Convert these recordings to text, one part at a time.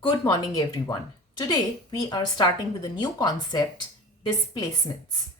Good morning, everyone. Today we are starting with a new concept, displacements.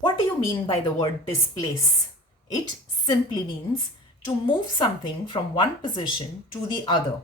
What do you mean by the word displace? It simply means to move something from one position to the other.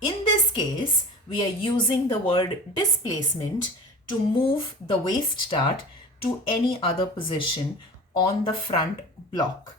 In this case, we are using the word displacement to move the waste dart to any other position on the front block.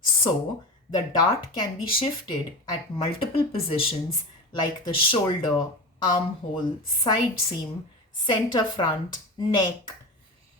So, the dart can be shifted at multiple positions like the shoulder, armhole, side seam, center front, neck,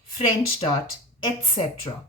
French dart, etc.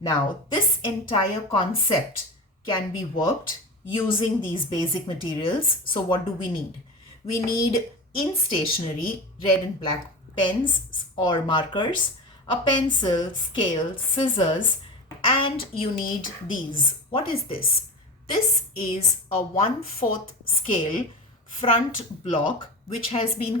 Now, this entire concept can be worked using these basic materials. So what do we need? We need in stationery red and black pens or markers, a pencil, scale, scissors, and you need these. What is this? This is a 1/4 scale front block which has been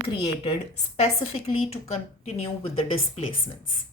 created specifically to continue with the displacements.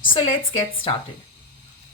So let's get started.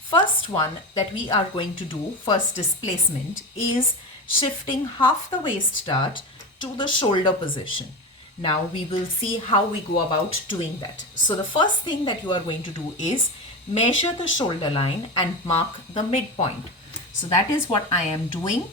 First one that we are going to do, first displacement, is shifting half the waist dart to the shoulder position. Now we will see how we go about doing that. So the first thing that you are going to do is measure the shoulder line and mark the midpoint. So that is what I am doing,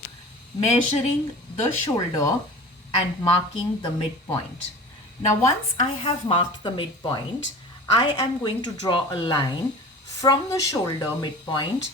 measuring the shoulder and marking the midpoint. Now once I have marked the midpoint, I am going to draw a line from the shoulder midpoint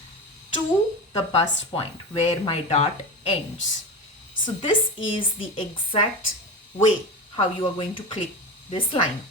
to the bust point where my dart ends. So this is the exact way how you are going to click this line.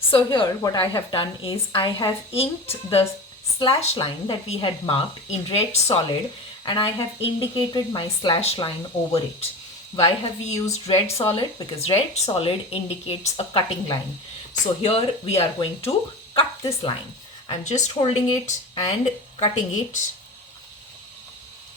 So here what I have done is I have inked the slash line that we had marked in red solid and I have indicated my slash line over it. Why have we used red solid? Because red solid indicates a cutting line. So here we are going to cut this line. I'm just holding it and cutting it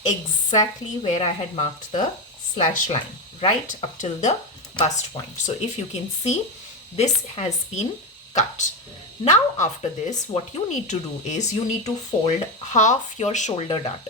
exactly where I had marked the slash line, right up till the bust point. So if you can see, this has been cut. Now after this, what you need to do is you need to fold half your shoulder dart.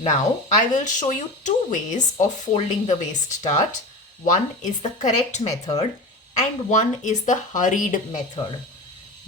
Now I will show you two ways of folding the waist dart. One is the correct method and one is the hurried method,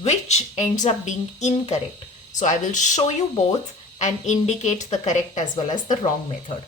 which ends up being incorrect. So I will show you both and indicate the correct as well as the wrong method.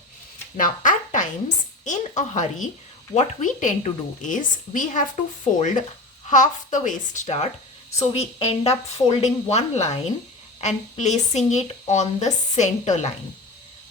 Now at times in a hurry, what we tend to do is we have to fold half the waist dart. So we end up folding one line and placing it on the center line.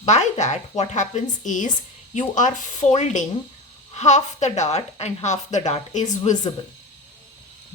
By that, what happens is you are folding half the dart and half the dart is visible.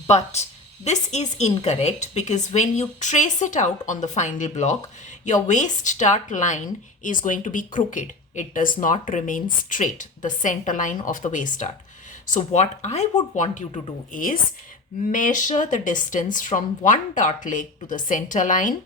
But this is incorrect because when you trace it out on the final block, your waist dart line is going to be crooked. It does not remain straight, the center line of the waist dart. So what I would want you to do is measure the distance from one dart leg to the center line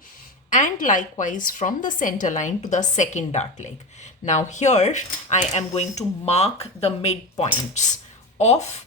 and likewise from the center line to the second dart leg. Now here I am going to mark the midpoints of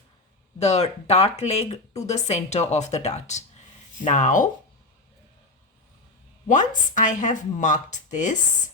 the dart leg to the center of the dart. Now once I have marked these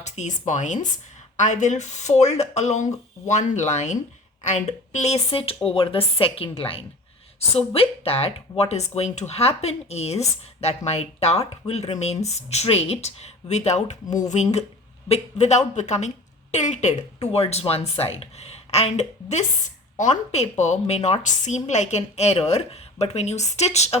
points, I will fold along one line and place it over the second line. So with that, what is going to happen is that my dart will remain straight without becoming tilted towards one side. And this on paper may not seem like an error, but when you stitch a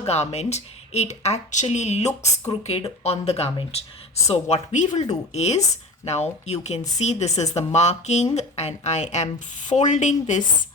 garment, it actually looks crooked on the garment. So what we will do is, now you can see this is the marking and I am folding this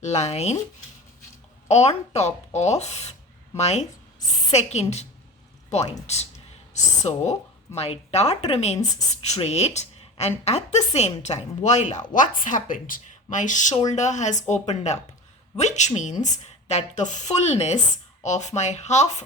line on top of my second point. So my dart remains straight and at the same time, voila, what's happened? My shoulder has opened up, which means that the fullness of my half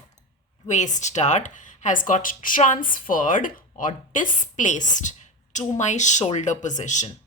waist dart has got transferred or displaced to my shoulder position.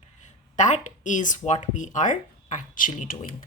That is what we are actually doing.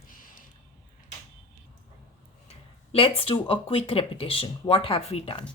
Let's do a quick repetition. What have we done?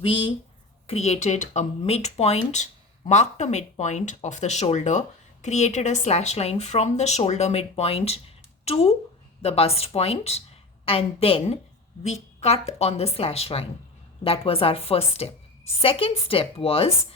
We created a midpoint marked a midpoint of the shoulder, created a slash line from the shoulder midpoint to the bust point, and then we cut on the slash line. That was our first step. Second step was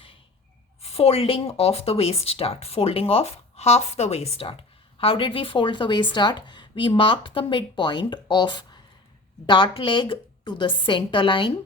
folding off the waist dart, folding off half the waist dart. How did we fold the waist dart? We marked the midpoint of dart leg to the center line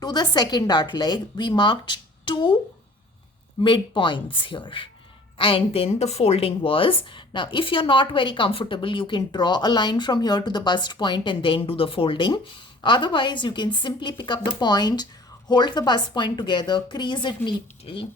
to the second dart leg. We marked 2 midpoints here. And then the folding was, now if you're not very comfortable, you can draw a line from here to the bust point and then do the folding. Otherwise, you can simply pick up the point, hold the bust point together, crease it neatly,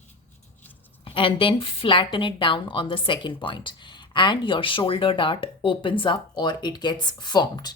and then flatten it down on the second point. And your shoulder dart opens up or it gets formed.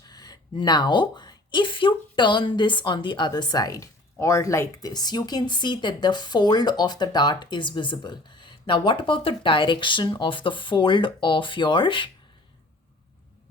Now, if you turn this on the other side or like this, you can see that the fold of the dart is visible. Now, what about the direction of the fold of your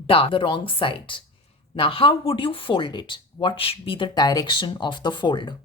dart? The wrong side. Now, how would you fold it? What should be the direction of the fold?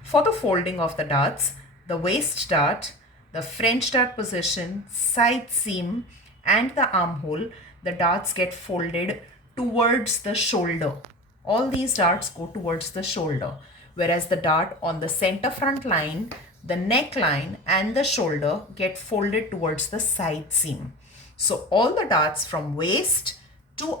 For the folding of the darts, the waist dart, the French dart position, side seam, and the armhole, the darts get folded towards the shoulder. All these darts go towards the shoulder, whereas the dart on the center front line, the neckline, and the shoulder get folded towards the side seam. So all the darts from waist to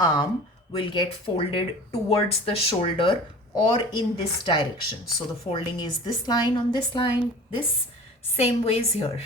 arm will get folded towards the shoulder or in this direction. So the folding is this line on this line, this same ways here.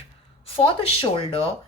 For the shoulder,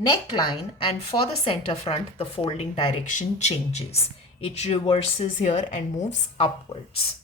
neckline, and for the center front, the folding direction changes. It reverses here and moves upwards.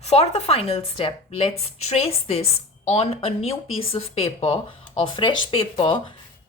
For the final step, let's trace this on a new piece of paper or fresh paper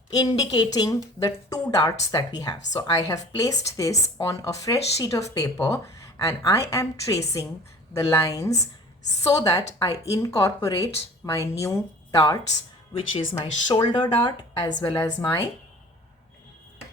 indicating the 2 darts that we have. So I have placed this on a fresh sheet of paper and I am tracing the lines so that I incorporate my new darts, which is my shoulder dart as well as my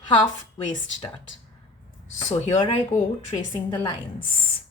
half waist dart. So here I go tracing the lines.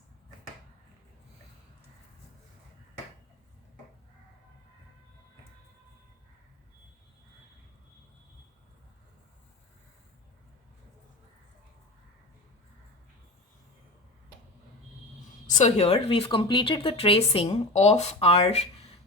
So here we've completed the tracing of our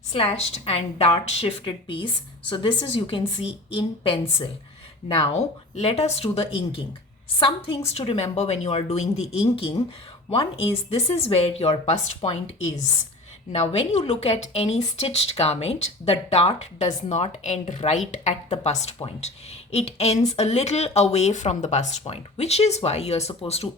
slashed and dart shifted piece. So this is, you can see, in pencil. Now let us do the inking. Some things to remember when you are doing the inking. One is, this is where your bust point is. Now when you look at any stitched garment, the dart does not end right at the bust point. It ends a little away from the bust point, which is why you are supposed to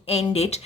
end it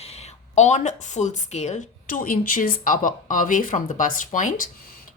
on full scale, 2 inches away from the bust point.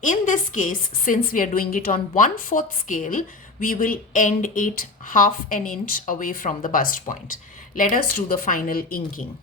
In this case, since we are doing it on 1/4 scale, we will end it 1/2 inch away from the bust point. Let us do the final inking.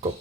Go.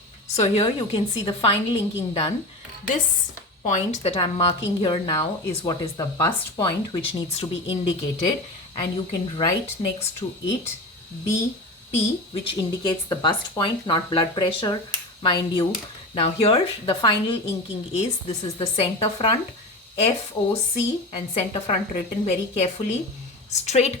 So here you can see the final inking done. This point that I'm marking here now is what is the bust point, which needs to be indicated, and you can write next to it BP, which indicates the bust point, not blood pressure, mind you. Now here the final inking is, this is the center front, FOC, and center front written very carefully, straight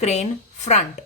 grain front.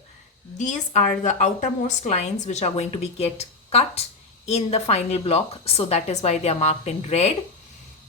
These are the outermost lines which are going to be get cut in the final block, so that is why they are marked in red.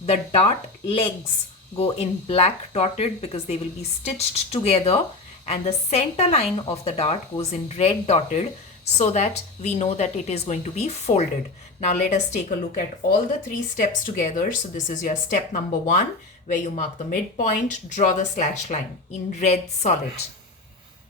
The dart legs go in black dotted because they will be stitched together, and the center line of the dart goes in red dotted so that we know that it is going to be folded. Now let us take a look at all the 3 steps together. So this is your step number 1, where you mark the midpoint, draw the slash line in red solid,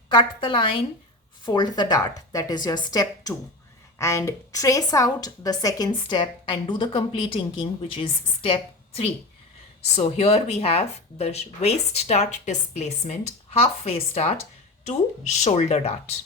cut the line, fold the dart. That is your step 2, and trace out the second step and do the complete inking, which is step 3. So here we have the waist dart displacement, half waist dart to shoulder dart.